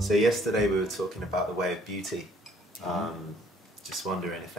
So yesterday we were talking about the way of beauty. Just wondering if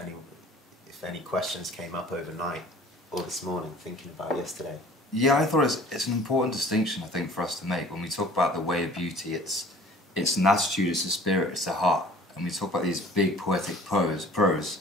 any questions came up overnight or this morning, thinking about yesterday. Yeah, I thought it's an important distinction, I think, for us to make. When we talk about the way of beauty, it's an attitude, it's a spirit, it's a heart. And we talk about these big poetic prose.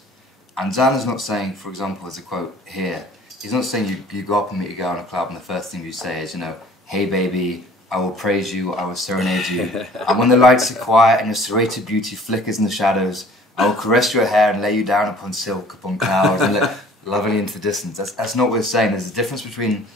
And Zan is not saying, for example, there's a quote here, he's not saying you go up and meet a girl in a club and the first thing you say is, you know, hey baby, I will praise you, I will serenade you. And when the lights are quiet and your serrated beauty flickers in the shadows, I will caress your hair and lay you down upon silk, upon clouds, and look lovingly into the distance. That's not what we're saying. There's a difference between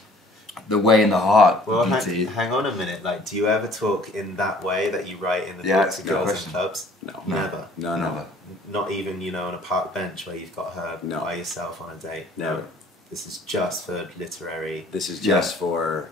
the way and the heart. Well, hang on a minute. Like, do you ever talk in that way that you write in the books of girls in clubs? No. Never? No, never. Not even, you know, on a park bench where you've got her by yourself on a date? Never. This is just for literary... This is just for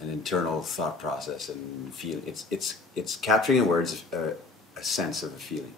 an internal thought process and feeling. It's capturing in words a sense of a feeling.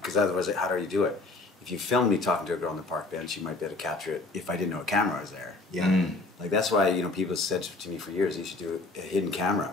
Because otherwise, how do you do it? If you filmed me talking to a girl on the park bench, you might be able to capture it if I didn't know a camera was there. Yeah. Like, that's why, you know, people said to me for years, you should do a hidden camera.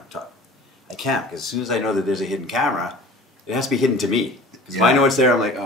I can't, because as soon as I know that there's a hidden camera, it has to be hidden to me. Because if I know it's there, I'm like,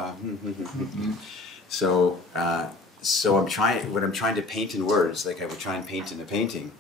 So I'm trying, when I'm trying to paint in words, like I would try and paint in a painting,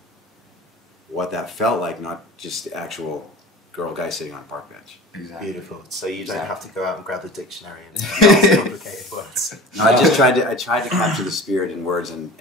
what that felt like, not just the actual girl-guy sitting on a park bench. Exactly. Beautiful. So you don't have to go out and grab the dictionary and spell complicated words. No, I just tried to capture the spirit in words, and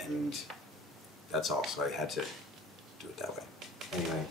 that's all. So I had to do it that way. Anyway.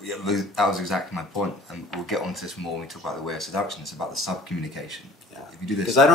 Yeah, that was exactly my point, and we'll get onto this more when we talk about the way of seduction. It's about the sub-communication. Yeah. If you do this, because I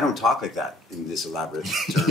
don't talk like that in this elaborate term.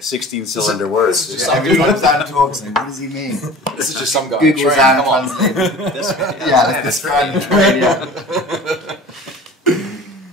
16-cylinder words. Every time Zan talks, like, what does he mean? This is just some guy. Google Zan translate. This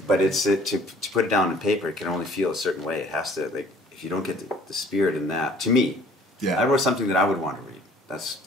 But it's to put it down on paper. It can only feel a certain way. It has to, like, if you don't get the spirit in that. To me, I wrote something that I would want to read. Let's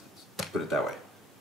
put it that way.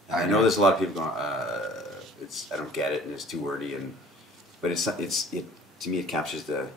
I know there's a lot of people going, I don't get it, and it's too wordy, but to me it captures the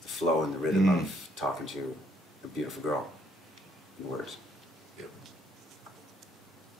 flow and the rhythm of talking to a beautiful girl in words.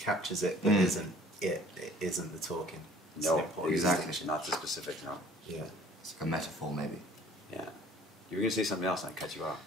Captures it, but isn't it? It isn't the talking. It's no, exactly. Not the specific. No. Yeah. It's like a metaphor, maybe. Yeah. You were going to say something else, and I cut you off.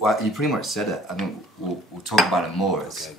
Well, you pretty much said it. I think we'll talk about it more. Okay.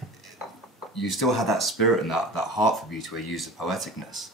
You still have that spirit and that heart for beauty where you use the poeticness,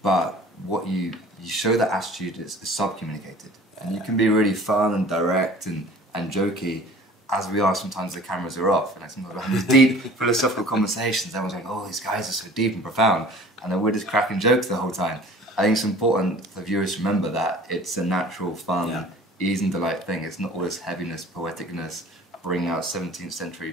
but what you show that attitude is sub-communicated. And you can be really fun and direct and jokey, as we are sometimes the cameras are off. And sometimes we're having these deep philosophical conversations. Everyone's like, oh, these guys are so deep and profound. And then we're just cracking jokes the whole time. I think it's important for viewers to remember that it's a natural, fun, ease and delight thing. It's not all this heaviness, poeticness, bringing out 17th century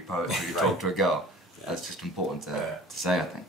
poetry to talk to a girl. That's just important to say, I think.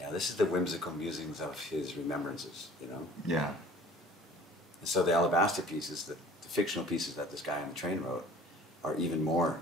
Yeah, this is the whimsical musings of his remembrances, you know? Yeah. And so the Alabaster pieces, the fictional pieces that this guy on the train wrote, are even more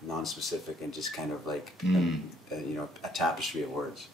non-specific and just kind of like, you know, a tapestry of words.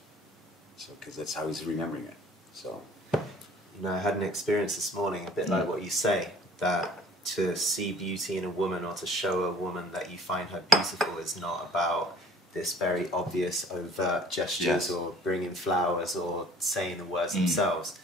So, because that's how he's remembering it. So, you know, I had an experience this morning, a bit like what you say, that to see beauty in a woman or to show a woman that you find her beautiful is not about this very obvious overt gestures or bringing flowers or saying the words themselves.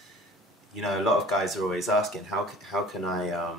You know, a lot of guys are always asking, how can I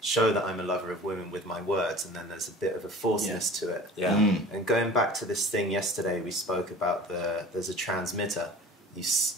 show that I'm a lover of women with my words? And then there's a bit of a falseness to it. Yeah. And going back to this thing yesterday, we spoke about there's a transmitter.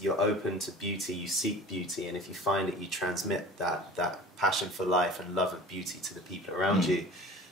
You're open to beauty, you seek beauty, and if you find it, you transmit that passion for life and love of beauty to the people around you.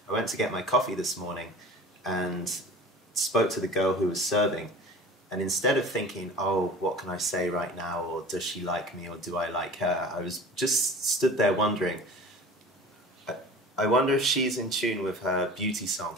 I went to get my coffee this morning and spoke to the girl who was serving, and instead of thinking, oh, what can I say right now, or does she like me, or do I like her, I was just stood there wondering, I wonder if she's in tune with her beauty song.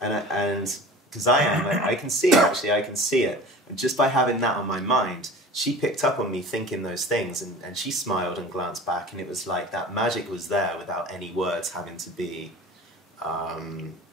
And because I am, I can see it, actually, I can see it. And just by having that on my mind, she picked up on me thinking those things, and she smiled and glanced back, and it was like that magic was there without any words having to be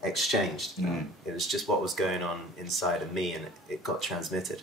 exchanged. It was just what was going on inside of me, and it got transmitted.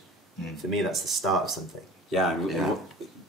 For me, that's the start of something. Yeah, and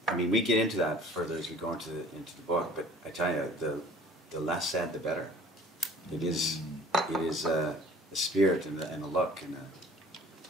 I mean, we get into that further as we go into the book, but I tell you, the less said, the better. It is a spirit and a look and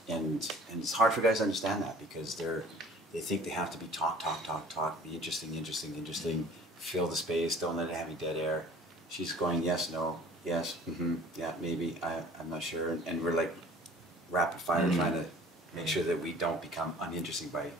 and it's hard for guys to understand that because they think they have to be talk, be interesting, fill the space, don't let it have any dead air. She's going yes, no, yes, yeah, maybe, I'm not sure, and we're like rapid fire trying to make sure that we don't become uninteresting by,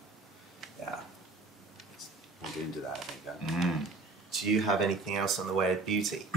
we'll get into that, I think. Do you have anything else on the way of beauty?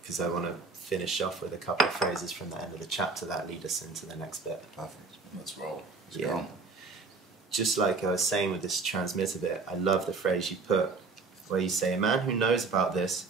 Because I want to finish off with a couple of phrases from the end of the chapter that lead us into the next bit. Perfect. Let's roll. Yeah. Just like I was saying with this transmitter bit, I love the phrase you put where you say, a man who knows about this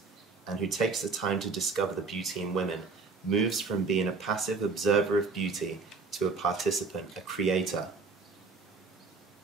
and who takes the time to discover the beauty in women moves from being a passive observer of beauty to a participant, a creator.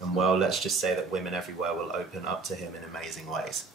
And well, let's just say that women everywhere will open up to him in amazing ways.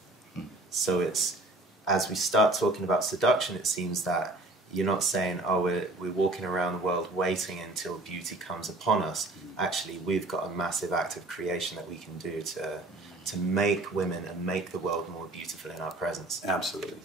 So it's, as we start talking about seduction, it seems that you're not saying, oh, we're walking around the world waiting until beauty comes upon us. Actually, we've got a massive act of creation that we can do to make women and make the world more beautiful in our presence. Absolutely.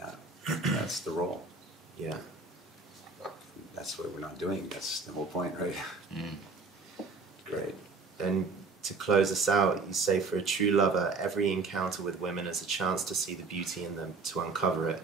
Yeah. That's the role. Yeah. That's what we're not doing. That's the whole point, right? Great. And to close us out, you say, for a true lover, every encounter with women is a chance to see the beauty in them, to uncover it,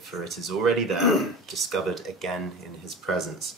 for it is already there, discovered again in his presence.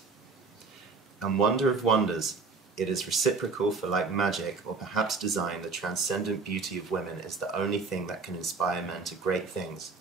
And wonder of wonders, it is reciprocal, for like magic, or perhaps design, the transcendent beauty of women is the only thing that can inspire men to great things,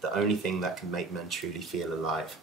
the only thing that can make men truly feel alive.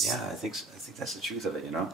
Yeah, I think that's the truth of it, you know?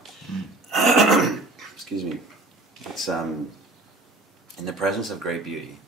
Excuse me. It's in the presence of great beauty,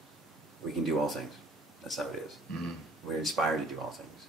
we can do all things. That's how it is. We're inspired to do all things.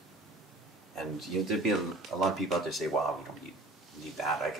And there'd be a lot of people out there say, wow, we don't need that. I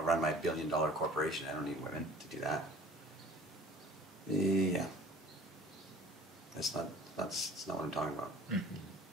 run my billion-dollar corporation. I don't need women to do that. Yeah. That's not what I'm talking about.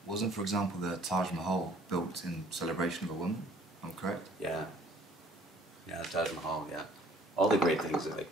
Wasn't, for example, the Taj Mahal built in celebration of a woman? I'm correct? Yeah. Yeah, the Taj Mahal, yeah. All the great things that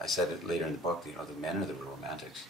I said it later in the book, the men are the real romantics.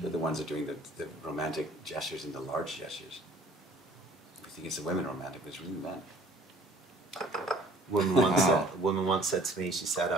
They're the ones that are doing the romantic gestures and the large gestures. We think it's the women romantic, but it's really men. A woman once said to me, she said,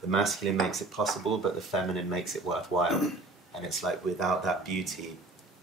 the masculine makes it possible, but the feminine makes it worthwhile. And it's like, without that beauty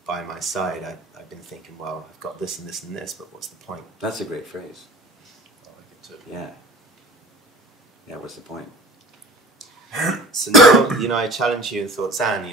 by my side, I've been thinking, well, I've got this and this and this, but what's the point? That's a great phrase. I like it too. Yeah. Yeah, what's the point? So now, I challenge you and thought, Zan,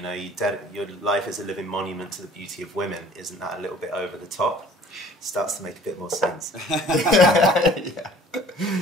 your life is a living monument to the beauty of women. Isn't that a little bit over the top? Starts to make a bit more sense. Yeah.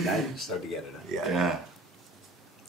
Now you start to get it. Huh? Yeah.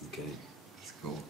Okay. It's cool.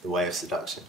The way of seduction.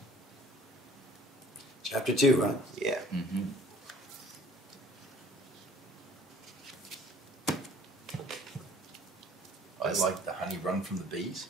Chapter 2, huh? Yeah. I like the honey run from the bees.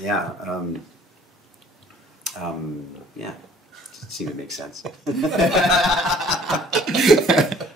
Yeah. Yeah. Seem to make sense.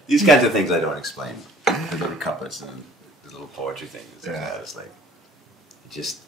These kinds of things I don't explain. The little couplets and the little poetry things. Yeah. It's like, just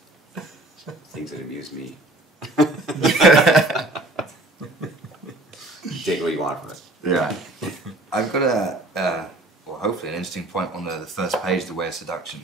things that amuse me. Take what you want from it. Yeah. I've got hopefully an interesting point on the first page, The Way of Seduction.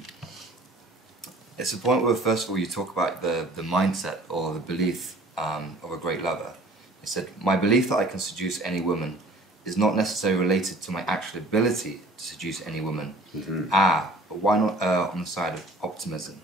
It's a point where, first of all, you talk about the mindset or the belief of a great lover. It said, my belief that I can seduce any woman is not necessarily related to my actual ability to seduce any woman. But why not on the side of optimism?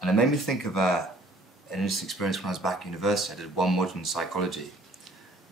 And it made me think of an interesting experience when I was back at university. I did one module in psychology.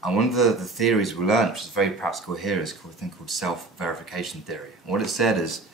And one of the theories we learned, which is very practical here, is called a thing called self-verification theory. And what it said is,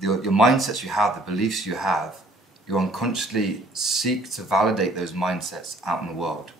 your mindsets you have, the beliefs you have, you unconsciously seek to validate those mindsets out in the world.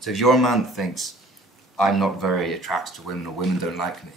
So if you're a man that thinks, I'm not very attracted to women, or women don't like me,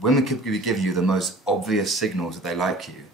women could give you the most obvious signals that they like you.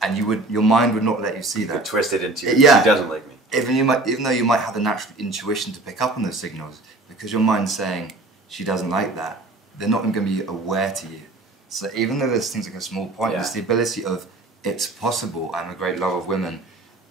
And your mind would not let you see that. Twist it into, Yeah. she doesn't like me. Even though you might have the natural intuition to pick up on those signals, because your mind's saying she doesn't like that, they're not going to be aware to you. So even though there's things like a small point, there's the ability of, it's possible, I'm a great lover of women,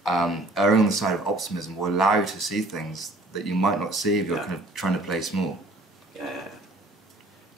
erring on the side of optimism will allow you to see things that you might not see if you're kind of trying to play small.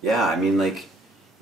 Yeah, I mean, like,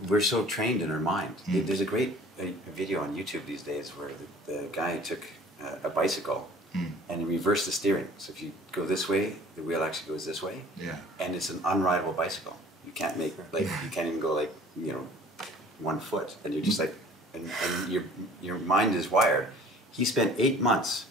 we're so trained in our mind. There's a great video on YouTube these days where the guy took a bicycle and he reversed the steering. So if you go this way, the wheel actually goes this way. Yeah. And it's an unrideable bicycle. You can't make, like, you can't even go, like, 1 foot. And you're just like, and your mind is wired. He spent 8 months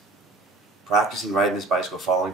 practicing riding this bicycle, falling.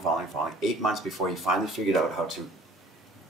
8 months before he finally figured out how to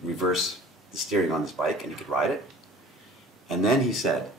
reverse the steering on this bike and he could ride it. And then he said, it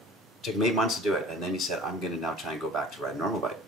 took him 8 months to do it. And then he said, I'm going to now try and go back to ride a normal bike.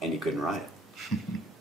And he couldn't ride it.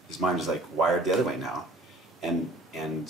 His mind was like wired the other way now. And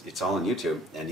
it's all on YouTube. And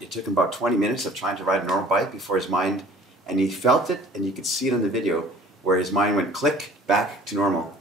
it took him about 20 minutes of trying to ride a normal bike before his mind, and he felt it, and you could see it on the video, where his mind went click, back to normal,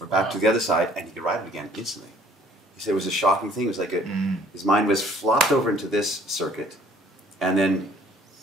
or back to the other side, and he could ride it again instantly. He said it was a shocking thing. It was like his mind was flopped over into this circuit, and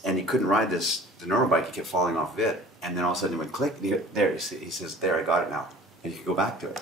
he couldn't ride the normal bike. He kept falling off of it, and then all of a sudden it went click. And there, he says, there, I got it now, and he could go back to it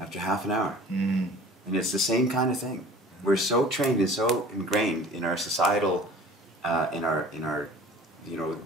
after half an hour. And it's the same kind of thing. We're so trained and so ingrained in our societal, in our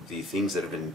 the things that have been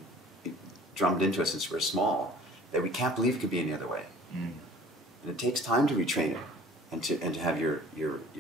drummed into us since we're small, that we can't believe it could be any other way. And it takes time to retrain it, and to have your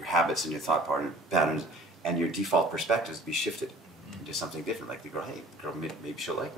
habits and your thought patterns and your default perspectives be shifted into something different. Like the girl, hey, the girl, maybe she'll like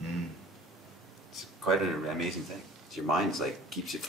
me. It's quite an amazing thing. Your mind's like keeps you.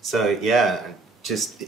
So yeah, just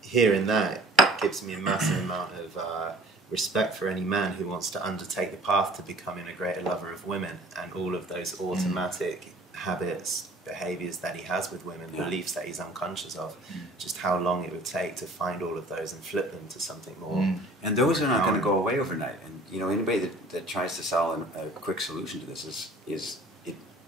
hearing that gives me a massive amount of respect for any man who wants to undertake the path to becoming a greater lover of women, and all of those automatic habits, behaviours that he has with women, beliefs that he's unconscious of, just how long it would take to find all of those and flip them to something more. And those are not going to go away overnight. And anybody that tries to sell a quick solution to this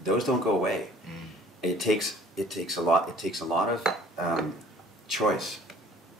those don't go away. It takes a lot of choice,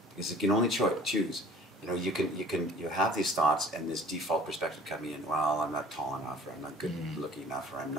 because you can only choose. You have these thoughts and this default perspective coming in. Well, I'm not tall enough, or I'm not good looking enough, or I'm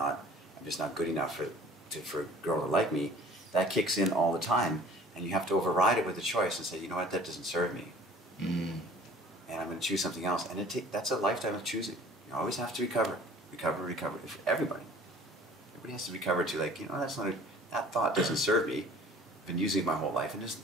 just not good enough for a girl to like me. That kicks in all the time, and you have to override it with a choice and say, you know what, that doesn't serve me, and I'm going to choose something else. And that's a lifetime of choosing. You always have to recover. For everybody has to recover to, like, that thought doesn't serve me. I've been using it my whole life, and it's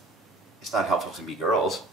not helpful to me girls.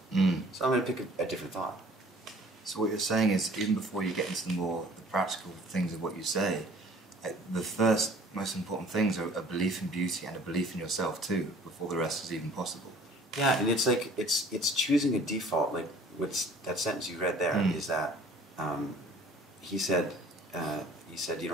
So I'm going to pick a different thought. So what you're saying is, even before you get into the practical things of what you say, the first most important things are a belief in beauty and a belief in yourself too, before the rest is even possible. Yeah, and it's like it's choosing a default. Like that sentence you read there is that he said,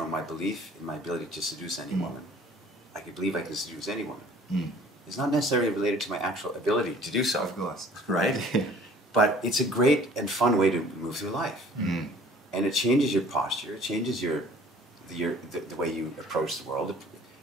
my belief in my ability to seduce any woman, I could believe I can seduce any woman. It's not necessarily related to my actual ability to do so. Of course. Right? But it's a great and fun way to move through life. And it changes your posture, it changes the way you approach the world.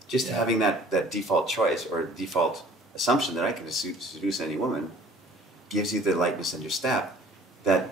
Just having that default choice or default assumption that I can seduce any woman gives you the lightness in your step that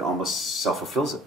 almost self-fulfills it.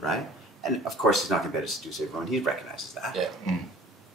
Right? And of course he's not going to be able to seduce everyone. He recognizes that. Yeah.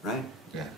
Right? Yeah.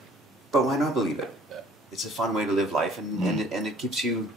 But why not believe it? Yeah. It's a fun way to live life, and it keeps you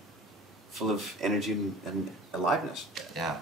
full of energy and aliveness. Yeah.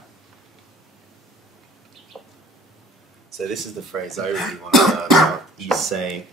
So this is the phrase I really want to know about. You say,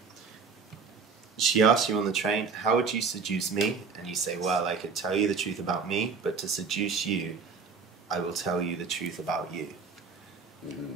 she asks you on the train, how would you seduce me? And you say, well, I could tell you the truth about me, but to seduce you, I will tell you the truth about you.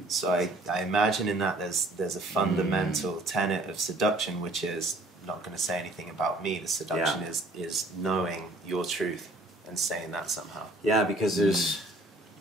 So I imagine in that there's a fundamental tenet of seduction, which is not going to say anything about me. The seduction is knowing your truth and saying that somehow. Yeah, because there's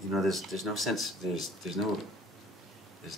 no sense, there's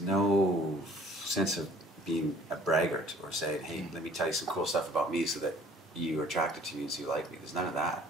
no sense of being a braggart or saying, hey, let me tell you some cool stuff about me so that you are attracted to me and so you like me. There's none of that.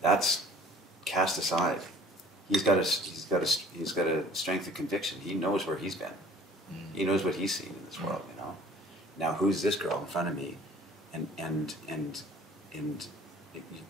That's cast aside. He's got a strength of conviction. He knows where he's been. He knows what he's seen in this world. Now who's this girl in front of me? And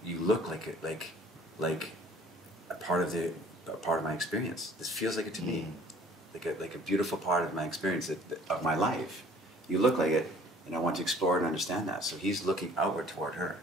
you look like a part of my experience. This feels like it to me, like a beautiful part of my experience of my life. You look like it, and I want to explore and understand that. So he's looking outward toward her.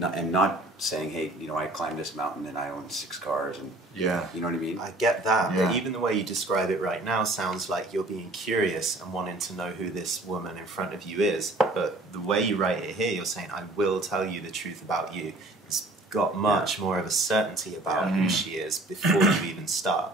not saying, hey, you know, I climbed this mountain and I own 6 cars and you know what I mean. I get that, but even the way you describe it right now sounds like you're being curious and wanting to know who this woman in front of you is. But the way you write it here, you're saying, I will tell you the truth about you. It's got much more of a certainty about who she is before you even start.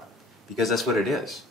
Because that's what it is.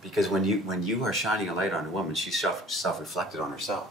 Because when you are shining a light on a woman, she's self-reflected on herself.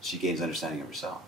She gains understanding of herself.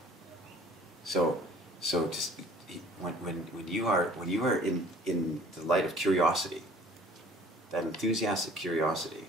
So just when you are in the light of curiosity, that enthusiastic curiosity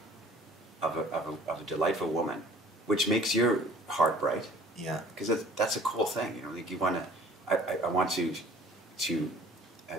of a delightful woman, which makes your heart bright. Yeah. Because that's a cool thing, you know. Like you want to, I want to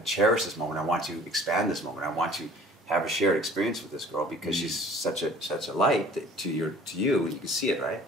cherish this moment. I want to expand this moment. I want to have a shared experience with this girl because she's such a light to you, and you can see it, right?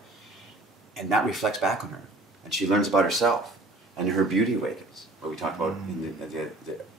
And that reflects back on her, and she learns about herself, and her beauty awakens. What we talked about in the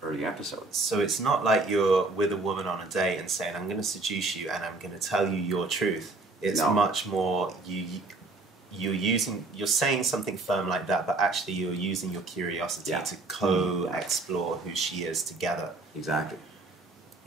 early episodes. So it's not like you're with a woman on a date and saying, I'm going to seduce you and I'm going to tell you your truth. It's much more you're saying something firm like that, but actually you're using your curiosity to co-explore who she is together. Exactly.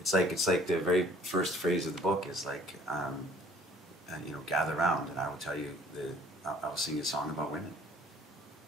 It's like the very first phrase of the book is like, you know, gather round, and I will tell you I will sing a song about women.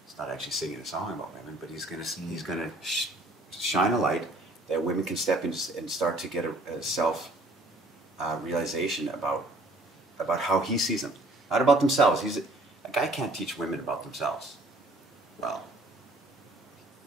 It's not actually singing a song about women, but he's gonna shine a light that women can step in and start to get a self realization about how he sees them, not about themselves. A guy can't teach women about themselves. Well,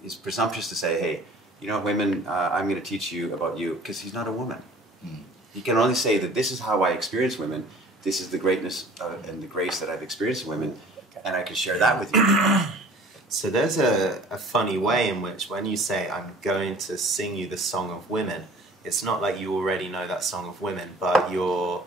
it's presumptuous to say, hey, you know, women, I'm going to teach you about you, because he's not a woman. He can only say that this is how I experience women. This is the greatness and the grace that I've experienced in women, and I can share that with you. So there's a funny way in which when you say, I'm going to sing you the song of women, it's not like you already know that song of women, but you're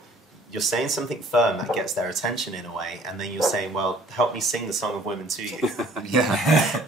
saying something firm that gets their attention in a way, and then you're saying, well, help me sing the song of women to you. Yeah.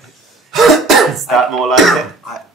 Is that more like it?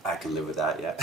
I can live with that, yeah.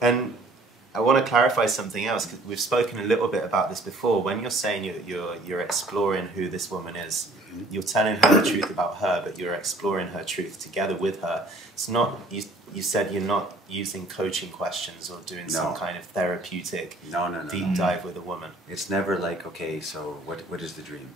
And I want to clarify something else, because we've spoken a little bit about this before. When you're saying you're exploring who this woman is, you're telling her the truth about her, but you're exploring her truth together with her. It's not, you said you're not using coaching questions or doing some kind of therapeutic deep dive with a woman. It's never like, okay, so what is the dream?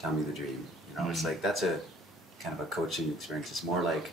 Tell me the dream. You know, it's like, that's a kind of a coaching experience. It's more like,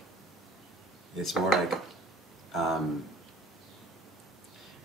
you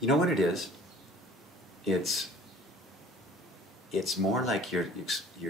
know what it is? It's more like you're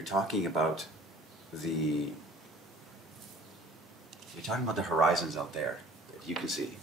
talking about the horizons out there that you can see,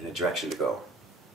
in a direction to go,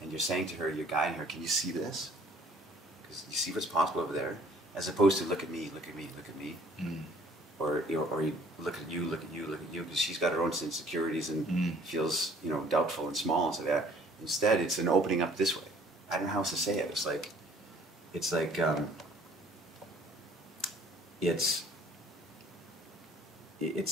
and you're saying to her, you're guiding her, can you see this? Because you see what's possible over there, as opposed to look at me, look at me, look at me, or you look at you, look at you, look at you, because she's got her own insecurities and feels, you know, doubtful and small and so that. Instead, it's an opening up this way. I don't know how else to say it. It's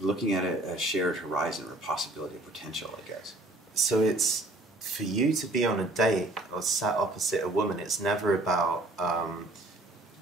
looking at a shared horizon or a possibility, a potential, I guess. So it's for you to be on a date or sat opposite a woman. It's never about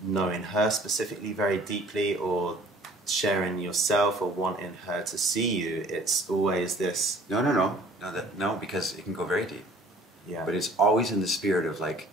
knowing her specifically very deeply or sharing yourself or wanting her to see you. It's always this. No, because it can go very deep. Yeah. But it's always in the spirit of like,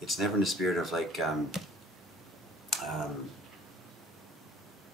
it's never in the spirit of like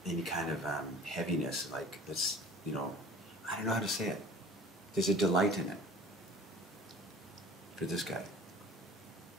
any kind of heaviness. Like it's, you know, I don't know how to say it. There's a delight in it for this guy.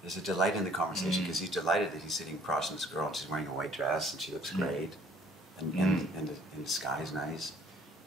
There's a delight in the conversation because he's delighted that he's sitting across from this girl and she's wearing a white dress and she looks great, and the sky's nice.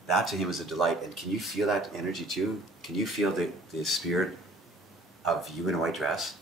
That to him is a delight. And can you feel that energy too? Can you feel the spirit of you in a white dress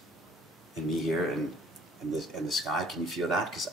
and me here and the sky? Can you feel that? Because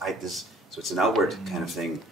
so it's an outward kind of thing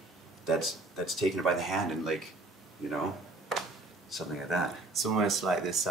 that's taken by the hand and like, you know, something like that. It's almost like this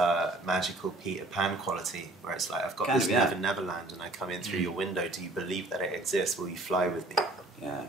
magical Peter Pan quality, where it's like, I've got Kind this of, Neverland and I come in through your window. Do you believe that it exists? Will you fly with me? Yeah.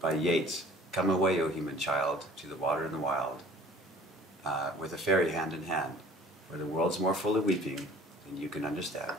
By Yeats. Come away, O human child, to the water and the wild, with a fairy hand in hand, where the world's more full of weeping than you can understand.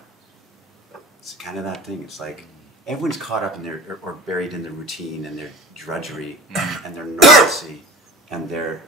It's kind of that thing. It's like, everyone's caught up in their, or buried in their routine and their drudgery and their normalcy and their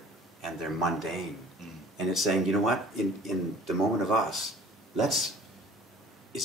mundane. And it's saying, you know what, in the moment of us, is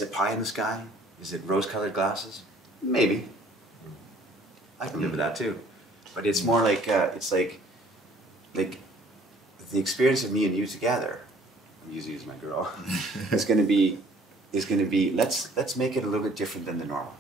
it pie in the sky? Is it rose-colored glasses? Maybe. I can live with that too. But it's more like, it's like the experience of me and you together, I'm using you as my girl, is going to be, let's make it a little bit different than the normal.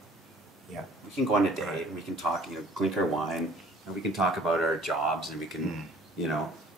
Yeah. We can go on a date and we can talk, clink our wine, and we can talk about our jobs, and we can,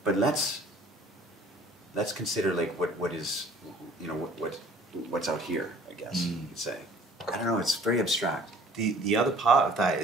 but let's consider like what is, what's out here, I guess you could say. I don't know, it's very abstract. The other part of that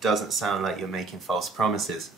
doesn't sound like you're making false promises.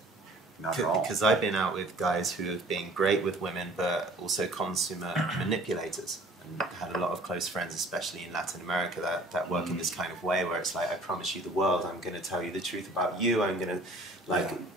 Not at all. Because I've been out with guys who have been great with women, but also consummate manipulators, and had a lot of close friends, especially in Latin America, that work in this kind of way, where it's like, I promise you the world, I'm going to tell you the truth about you, I'm going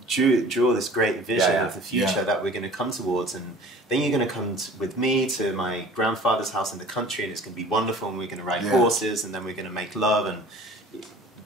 to draw this great vision of the future that we're going to come towards, and then you're going to come with me to my grandfather's house in the country, and it's going to be wonderful, and we're going to ride horses, and then we're going to make love, and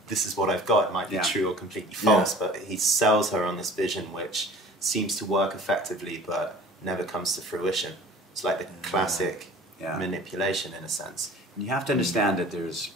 this is what I've got. It might be true or completely false, but he sells her on this vision which seems to work effectively but never comes to fruition. It's like the classic manipulation in a sense. And you have to understand that there's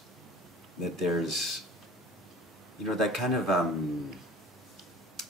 that kind of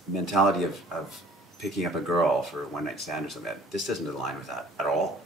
mentality of picking up a girl for a one-night stand or something. This doesn't align with that at all.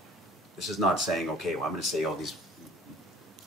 This is not saying, okay, well, I'm going to say all these,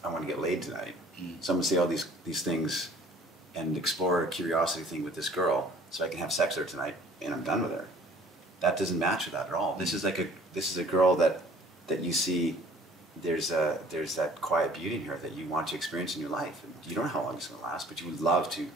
I want to get laid tonight. So I'm going to say all these things and explore a curiosity thing with this girl so I can have sex with her tonight and I'm done with her. That doesn't match with that at all. This is a girl that you see, there's that quiet beauty in her that you want to experience in your life. And you don't know how long it's going to last, but you would love to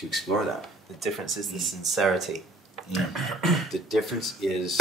explore that. The difference is the sincerity. The difference is,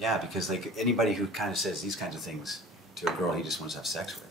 because like anybody who kind of says these kinds of things to a girl he just wants to have sex with, I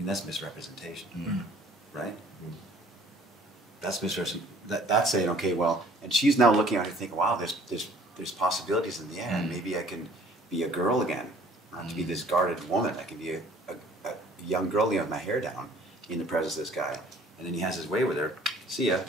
mean, that's misrepresentation, right? That's misrepresentation. That's saying, okay, well, and she's now looking at her thinking, wow, there's possibilities in the air, and maybe I can be a girl again, not to be this guarded woman. I can be a young girl with my hair down in the presence of this guy, and then he has his way with her. See ya,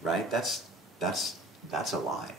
right? That's a lie.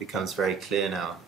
Becomes very clear now.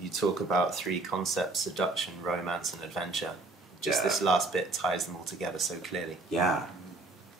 You talk about three concepts: seduction, romance, and adventure. Just this last bit ties them all together so clearly. Yeah,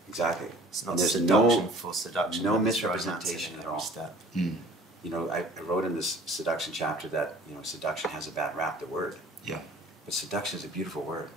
exactly. It's not seduction for seduction. No misrepresentation at all. Step. I wrote in this seduction chapter that seduction has a bad rap, the word. Yeah. But seduction is a beautiful word,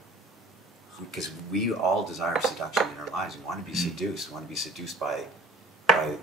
because we all desire seduction in our lives. We want to be seduced. We want to be seduced by our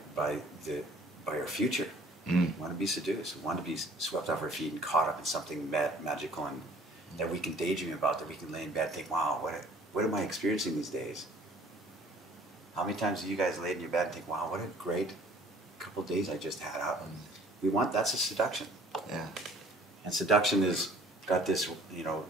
future. We want to be seduced. We want to be swept off our feet and caught up in something magical and that we can daydream about, that we can lay in bed and think, wow, what am I experiencing these days? How many times have you guys laid in your bed and think, wow, what a great couple of days I just had out? That's a seduction. Yeah. And seduction has got this,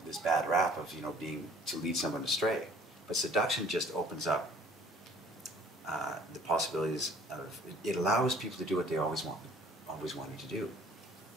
this bad rap of, being to lead someone astray. But seduction just opens up the possibilities of, it allows people to do what they always wanted to do.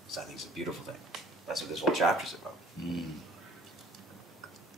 So I think it's a beautiful thing. That's what this whole chapter's about.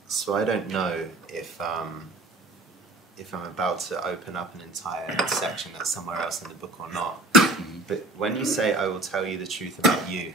So I don't know if I'm about to open up an entire section that's somewhere else in the book or not. But when you say, I will tell you the truth about you,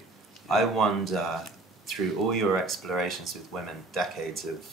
I wonder, through all your explorations with women, decades of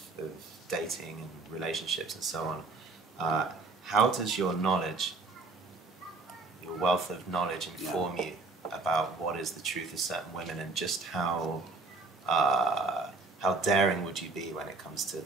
dating and relationships and so on, how does your knowledge, your wealth of knowledge, inform you about what is the truth of certain women, and just how daring would you be when it comes to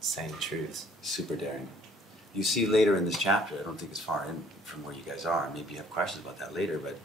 saying truths? Super daring. You see later in this chapter, I don't think it's far in from where you guys are, maybe you have questions about that later, but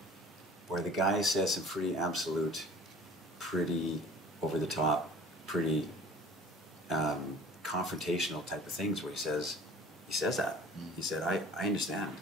where the guy says some pretty absolute, pretty over the top, pretty confrontational type of things, where he says that. He said, I understand.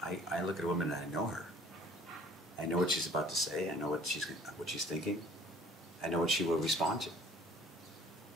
I look at a woman and I know her. I know what she's about to say. I know what she's thinking. I know what she will respond to,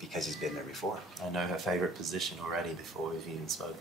because he's been there before. I know her favorite position already before we've even spoken.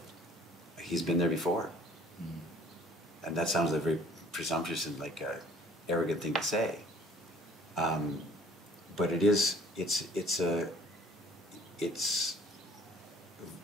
He's been there before. And that sounds like a very presumptuous and like a arrogant thing to say. But it's it's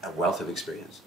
a wealth of experience.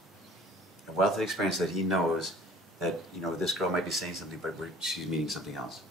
A wealth of experience that he knows that, you know, this girl might be saying something, but she's meaning something else.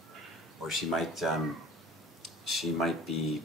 Or she might be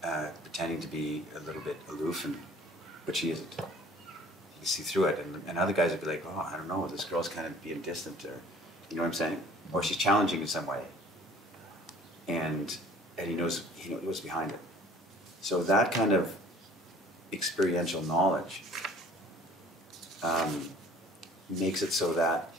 pretending to be a little bit aloof, but she isn't. You can see through it. And other guys would be like, oh, I don't know, this girl's kind of being distant, or, you know what I'm saying? Or she's challenging in some way. And he knows what's behind it. So that kind of experiential knowledge makes it so that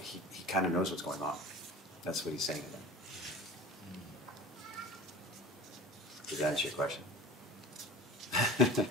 he kind of knows what's going on. That's what he's saying to them. Does that answer your question?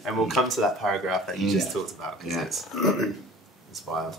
And we'll come to that paragraph that you just talked about, because it's wild.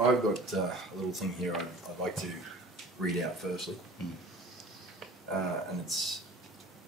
I've got a little thing here I'd like to read out firstly. And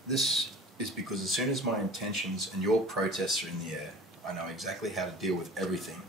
this is because as soon as my intentions and your protests are in the air, I know exactly how to deal with everything.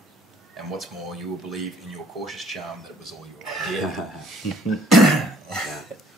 And what's more, you will believe in your cautious charm that it was all your idea.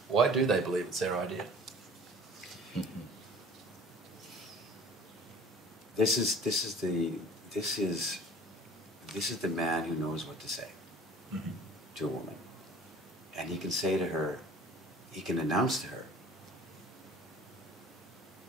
Why do they believe it's their idea? This is the man who knows what to say to a woman, and he can say to her, he can announce to her.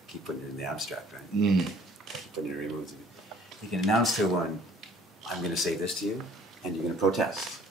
Keep putting it in the abstract, right? Keep putting it removed. He can announce to a woman, I'm going to say this to you, and you're going to protest,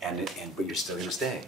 but you're still going to stay.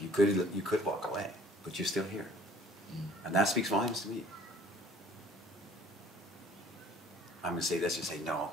You could walk away, but you're still here, and that speaks volumes to me. I'm going to say this, you say no.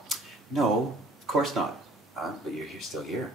No, of course not. But you're still here.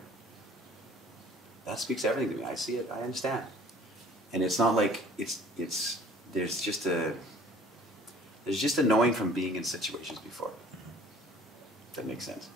That speaks everything to me. I see it. I understand. And it's not like there's just a knowing from being in situations before. That makes sense.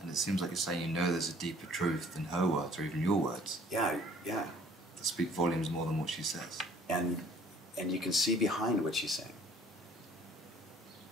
And it seems like you're saying, you know, there's a deeper truth than her words or even your words. Yeah. That speak volumes more than what she says. And you can see behind what she's saying.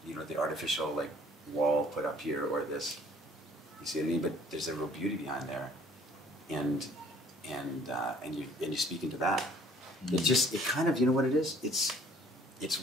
You know, the artificial like wall put up here, or this, you see what I mean? But there's a real beauty behind there, and you're speaking to that. It kind of, you know what it is? It's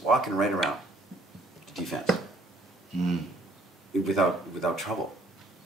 walking right around the defense without trouble.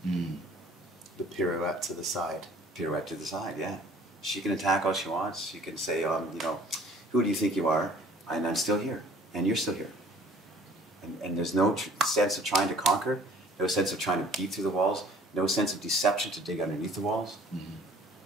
The pirouette to the side. Pirouette to the side, yeah. She can attack all she wants. She can say, you know, who do you think you are? And I'm still here, and you're still here. And there's no sense of trying to conquer, no sense of trying to beat through the walls, no sense of deception to dig underneath the walls.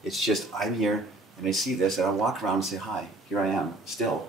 It's just, I'm here, and I see this, and I walk around and say, hi, here I am, still.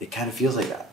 It kind of feels like that.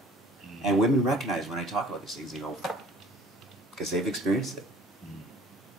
And women recognize when I talk about these things, they go, because they've experienced it.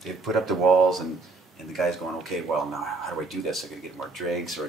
They've put up the walls, and the guy's going, okay, well, now how do I do this? I gotta get more drinks, or I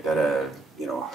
gotta, you know,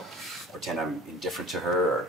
pretend I'm indifferent to her, or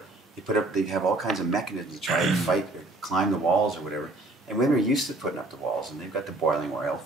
they have all kinds of mechanisms to try to fight or climb the walls or whatever. And women are used to putting up the walls, and they've got the boiling oil,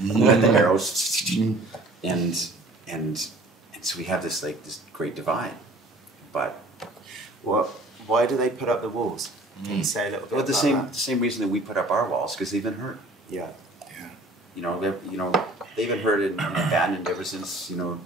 they've got the arrows, and so we have this great divide. But why do they put up the walls? Can you say a little bit about that? The same reason that we put up our walls, because they've been hurt. Yeah. You know, they've been hurt and abandoned ever since we were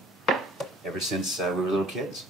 little kids.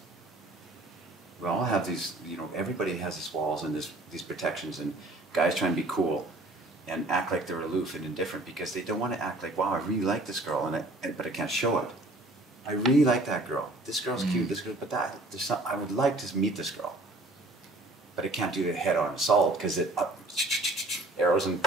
We all have these, you know, everybody has these walls and these protections, and guys trying to be cool and act like they're aloof and indifferent because they don't want to act like, wow, I really like this girl, but I can't show it. I really like that girl. This girl's cute. This girl, but I would like to meet this girl, but I can't do a head-on assault because arrows and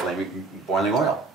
boiling oil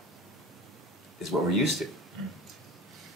is what we're used to.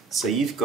So you've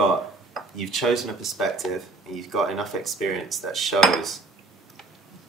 chosen a perspective, and you've got enough experience that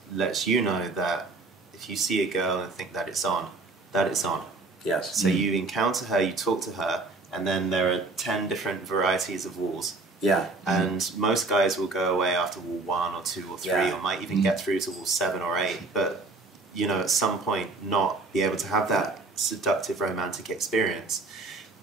lets you know that if you see a girl and think that it's on, that it's on. Yes. So you encounter her, you talk to her, and then there are 10 different varieties of walls. Yeah. And most guys will go away after wall 1 or 2 or 3, or might even get through to wall 7 or 8, but, you know, at some point not be able to have that seductive romantic experience.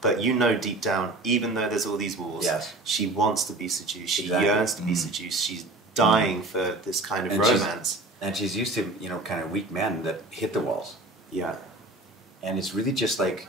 But you know deep down, even though there's all these walls, she wants to be seduced, she yearns to be seduced, she's dying for this kind of romance. And she's used to, you know, kind of weak men that hit the walls. Yeah. And it's really just like,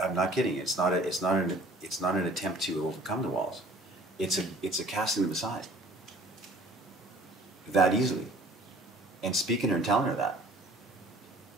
I'm not kidding. It's not an attempt to overcome the walls. It's a casting them aside that easily, and speaking to her and telling her that,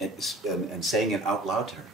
and saying it out loud to her.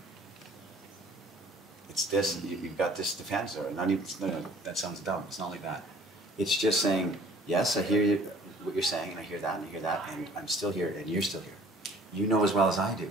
It's this, you've got this defense, or not even, no, that sounds dumb, it's not like that. It's just saying, yes, I hear you, what you're saying, and I hear that, and I hear that, and I'm still here, and you're still here. You know as well as I do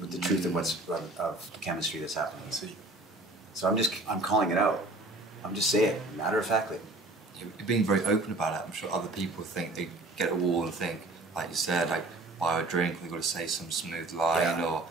with the truth of of the chemistry that's happening. So I'm calling it out. I'm just saying it, matter of factly. You're being very open about it. I'm sure other people think they get a wall and think, like you said, like buy a drink, we've got to say some smooth line, or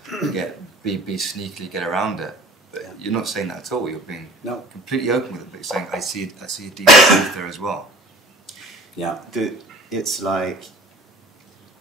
be sneakily get around it. But you're not saying that at all. You're being completely open with it, but you're saying I see a deep truth there as well. Yeah. It's like,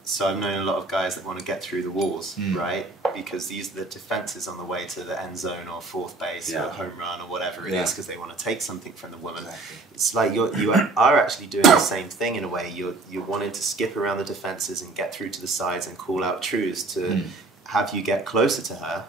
so I've known a lot of guys that want to get through the walls, right? Because these are the defenses on the way to the end zone or fourth base or home run or whatever it is, because they want to take something from the woman. Exactly. It's like you are actually doing the same thing in a way. You're wanting to skip around the defenses and get through to the sides and call out truths to have you get closer to her.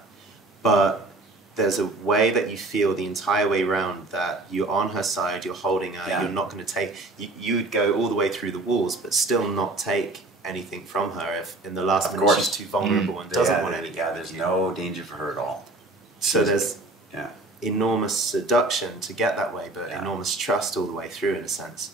But there's a way that you feel the entire way around that you're on her side, you're holding her, you're not going to take... You would go all the way through the walls, but still not take anything from her if in the last minute she's too vulnerable and doesn't want anything. There's no danger for her at all. So there's enormous seduction to get that way, but enormous trust all the way through, in a sense.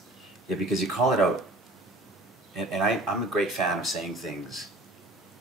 Yeah, because you call it out. And I'm a great fan of saying things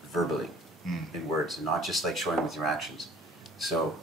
verbally, in words, and not just like showing with your actions. So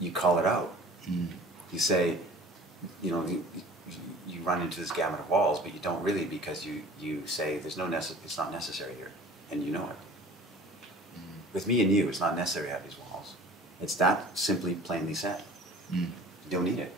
you call it out. You say, you know, you run into this gamut of walls, but you don't really, because you say there's no it's not necessary here, and you know it. With me and you, it's not necessary to have these walls. It's that simply plainly said. You don't need it.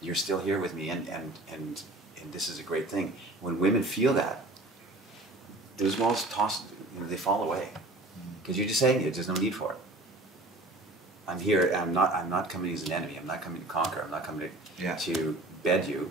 You're still here with me, and this is a great thing. When women feel that, those walls they fall away, because you're just saying it. There's no need for it. I'm here. And I'm not coming as an enemy. I'm not coming to conquer. I'm not coming to bed you.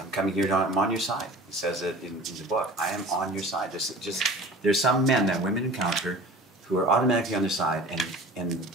I'm coming here. I'm on your side. He says it in the book. I am on your side. There's some men that women encounter who are automatically on their side, and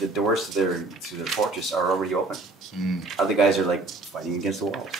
the doors to their fortress are already open. Other guys are like fighting against the walls.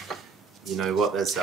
You know what? There's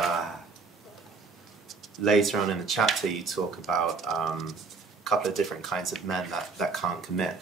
later on in the chapter you talk about a couple of different kinds of men that can't commit.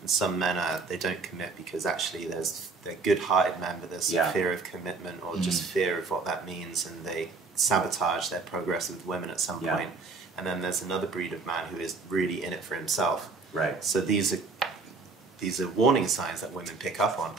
And some men they don't commit because actually they're good-hearted men, but there's some fear of commitment or just fear of what that means, and they sabotage their progress with women at some point. And then there's another breed of man who is really in it for himself. Right. So these are warning signs that women pick up on,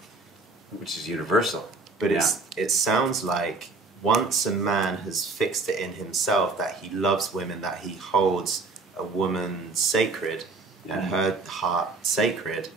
which is universal. But it sounds like once a man has fixed it in himself that he loves women, that he holds a woman sacred and her heart sacred,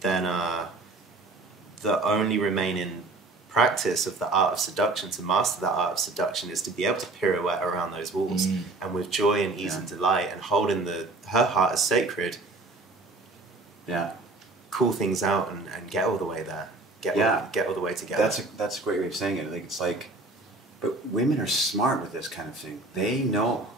then the only remaining practice of the art of seduction, to master that art of seduction, is to be able to pirouette around those walls and with joy and ease and delight and holding her heart as sacred, cool things out and get all the way there, get all the way together. That's a great way of saying it. Like, it's like, but women are smart with this kind of thing. They know.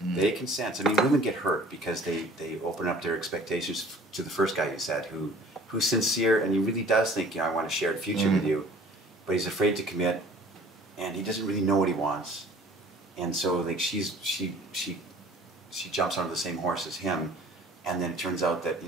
They can sense. I mean, women get hurt because they open up their expectations to the first guy you said, who's sincere, and he really does think, I want a shared future with you, but he's afraid to commit, and he doesn't really know what he wants, and so like she jumps onto the same horse as him, and then it turns out that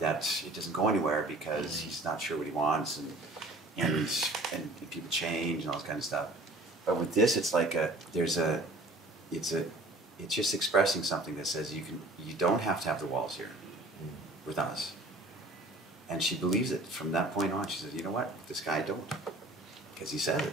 that it doesn't go anywhere because he's not sure what he wants, and people change and all this kind of stuff. But with this, it's like it's just expressing something that says you don't have to have the walls here with us. And she believes it from that point on. She says, you know what, this guy don't, because he said it.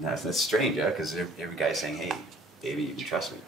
Now, that's strange, because every guy's saying, hey, baby, you can trust me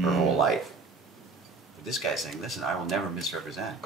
her whole life. But this guy's saying, listen, I will never misrepresent.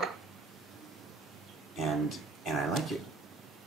And I like you.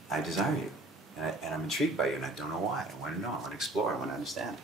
I desire you. And I'm intrigued by you, and I don't know why. I want to know. I want to explore. I want to understand.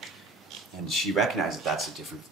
And she recognizes that's different.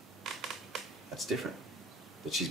That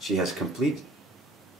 she has complete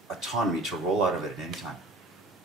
autonomy to roll out of it at any time.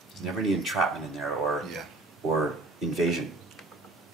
There's never any entrapment in there or invasion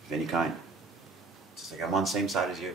of any kind. It's just like, I'm on the same side as you,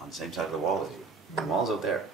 on the same side of the wall as you. The wall's out there.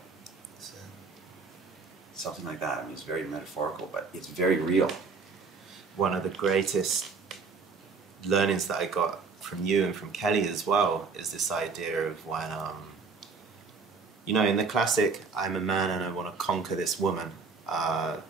Something like that. I mean, it's very metaphorical, but it's very real. one of the greatest learnings that I got from you and from Kelly as well is this idea of when, you know, in the classic, I'm a man and I want to conquer this woman.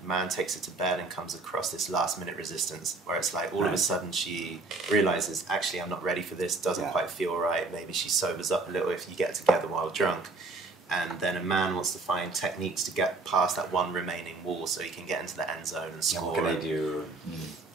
Man takes her to bed and comes across this last minute resistance where it's like all of a sudden she realizes, actually, I'm not ready for this, doesn't quite feel right. Maybe she sobers up a little if you get together while drunk. And then a man wants to find techniques to get past that one remaining wall so he can get into the end zone and score. Yeah, what can I do?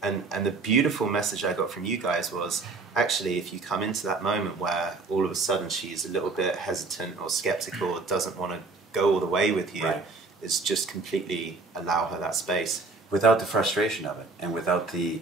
And the beautiful message I got from you guys was, actually, if you come into that moment where all of a sudden she's a little bit hesitant or skeptical or doesn't want to go all the way with you, is just completely allow her that space. Without the frustration of it and without the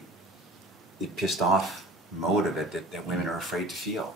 pissed off mode of it that women are afraid to feel.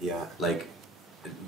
Yeah. Like,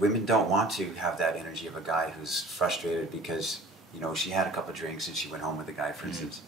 women don't want to have that energy of a guy who's frustrated because, you know, she had a couple of drinks and she went home with a guy, for instance.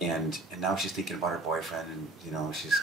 And now she's thinking about her boyfriend and, you know, she's,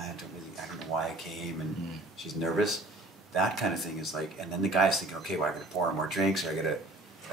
I don't know why I came, and she's nervous. That kind of thing is like, and then the guy's thinking, okay, well, I gotta pour her more drinks, or I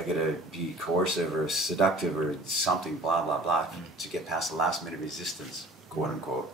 gotta be coercive or seductive or something, blah, blah, blah, to get past the last minute resistance, quote unquote.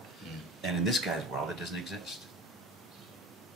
And in this guy's world, it doesn't exist.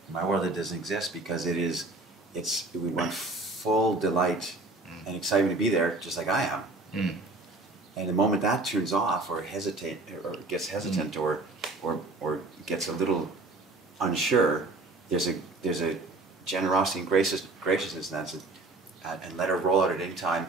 In my world, it doesn't exist because we want full delight and excitement to be there, just like I am. And the moment that turns off or gets hesitant or gets a little unsure, there's a generosity and graciousness in that, and let her roll out at any time,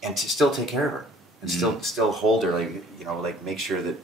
and to still take care of her and still hold her, like, you know, like make sure that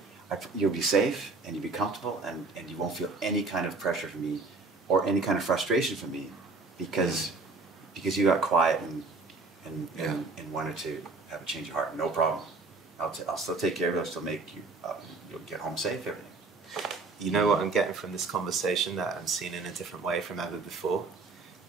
you'll be safe and you'll be comfortable and you won't feel any kind of pressure from me or any kind of frustration from me because you got quiet and wanted to have a change of heart. No problem. I'll still take care of you. I'll still make you, you'll get home safe, everything. You know what I'm getting from this conversation that I'm seeing in a different way from ever before?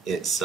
It's,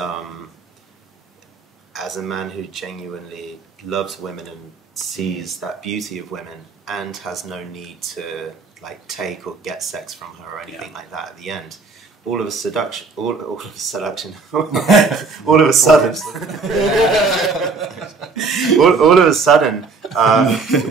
as a man who genuinely loves women and sees that beauty of women and has no need to like take or get sex from her or anything like that at the end, all of a sudden,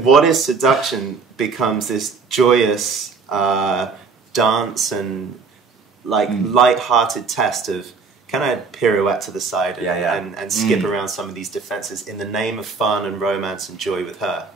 what is seduction becomes this joyous dance and like light-hearted test of, can I pirouette to the side and skip around some of these defenses in the name of fun and romance and joy with her?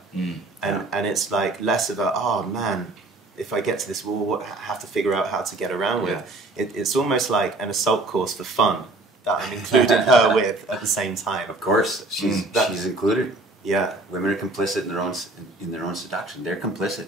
And it's like less of a, oh man, if I get to this wall, I have to figure out how to get around with. It's almost like an assault course for fun that I'm including her with at the same time. Of course, she's included. Yeah, women are complicit in their own seduction. They're complicit.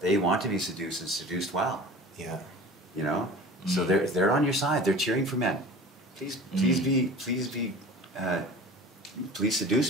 They want to be seduced and seduced well. Yeah, you know. So they're on your side. They're cheering for men. Please seduce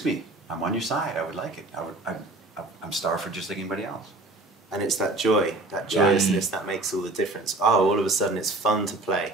me. I'm on your side. I would like it. I'm starved for just like anybody else. And it's that joy, that joyousness that makes all the difference. Oh, all of a sudden it's fun to play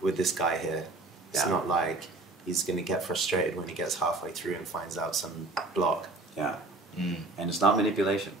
with this guy here. It's not like he's going to get frustrated when he gets halfway through and finds out some block. Yeah. And it's not manipulation.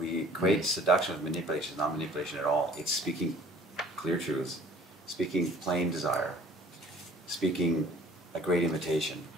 We equate seduction with manipulation. It's not manipulation at all. It's speaking clear truths, speaking plain desire, speaking a great invitation.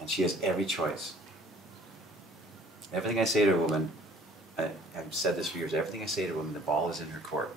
And she has every choice. Everything I say to a woman, I've said this for years, everything I say to a woman, the ball is in her court.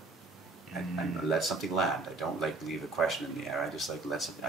I let something land. I don't like to leave a question in the air. I just like let something,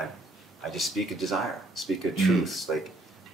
I just speak a desire, speak a truth. It's like,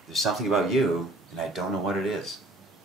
there's something about you, and I don't know what it is.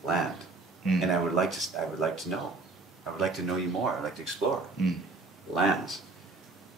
Land. And I would like to know. I would like to know you more. I'd like to explore. Lands.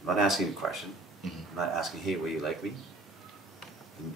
I'm not asking a question. I'm not asking, hey, will you like me?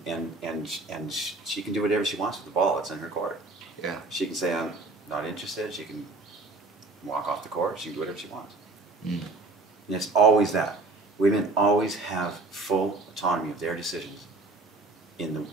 And she can do whatever she wants with the ball. It's in her court. Yeah. She can say, I'm not interested. She can walk off the court. She can do whatever she wants. And it's always that. Women always have full autonomy of their decisions in the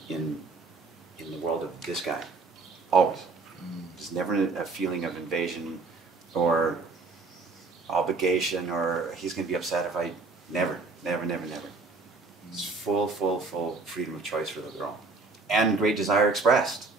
world of this guy. Always. There's never a feeling of invasion or obligation or he's going to be upset if I... Never. It's full freedom of choice for the girl. And great desire expressed.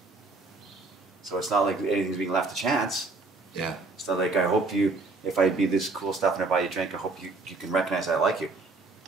So it's not like anything's being left to chance. Yeah. It's not like, I hope you, if I be this cool stuff and I buy you a drink, I hope you can recognize I like you.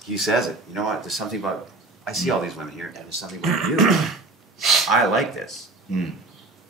He says it. You know what? There's something about, I see all these women here, and there's something about you. I like this.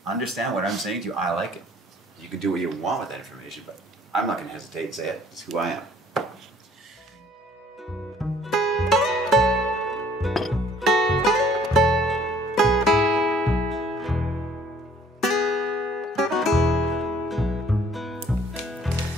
Understand what I'm saying to you. I like it. You can do what you want with that information, but I'm not going to hesitate and say it. It's who I am.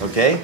Okay?